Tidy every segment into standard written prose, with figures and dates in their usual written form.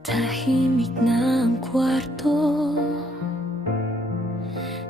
Tahimik na ang kwarto,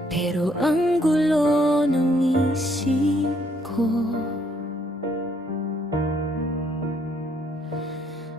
pero ang gulo ng isip ko.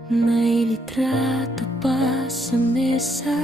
May litrato pa sa mesa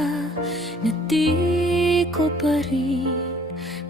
na di ko pa rin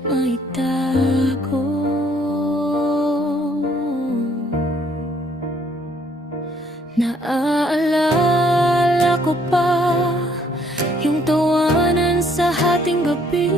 maitago. Naaalala ko pa yung tawanan sa hating gabi.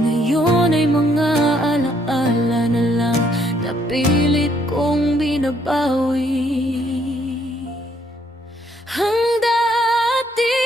Ngayon ay mga alaala na lang na pilit kong binabawi. Ang dati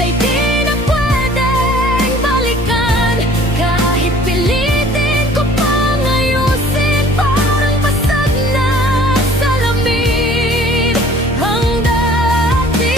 ay di na pwedeng balikan, kahit pilitin ko pang ayusin, parang basag na salamin. Ang dati,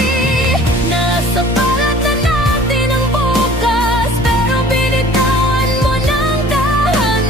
nasa balat na natin ang bukas, pero binitawan mo ng dahan-dahan.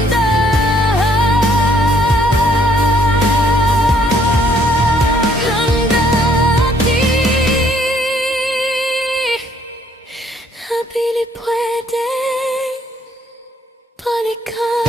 Ang dati, napilit pwedeng balikan.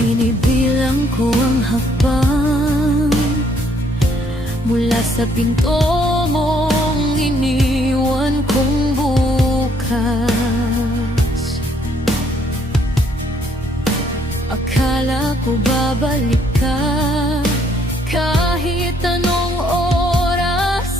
Binibilang ko ang hakbang mula sa pinto mong iniwan kong bukas. Akala ko babalik ka kahit anong oras,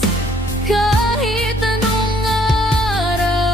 kahit anong araw.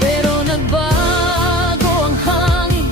Pero nagbago ang hangin,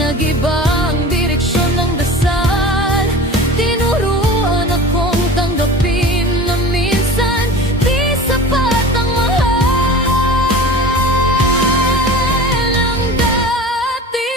nag-iba ang direksyon ng dasal. Tinuruan akong tanggapin na minsan di sapat ang mahal. Ang dati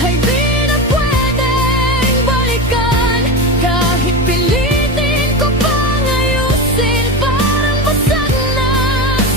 ay di na pwedeng balikan, kahit pilitin ko pang ayusin, parang basag na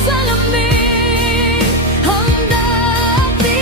salamin. Ang dati,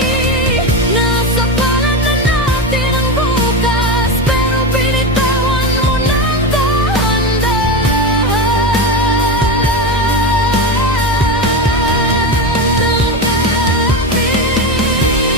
nasa balat na natin ang bukas, pero binitawan mo ng dahan-dahan.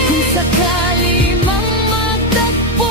Kung sakali mang magtagpo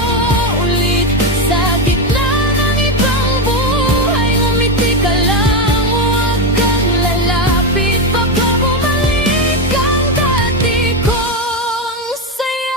ulit sa gitna ng ibang buhay, ngumiti ka lang, huwag kang lalapit, baka bumalik ang dati kong sayaw.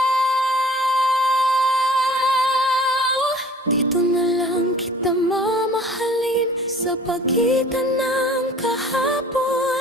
Dito na lang kita mamahalin, sa pagitan ng kahapon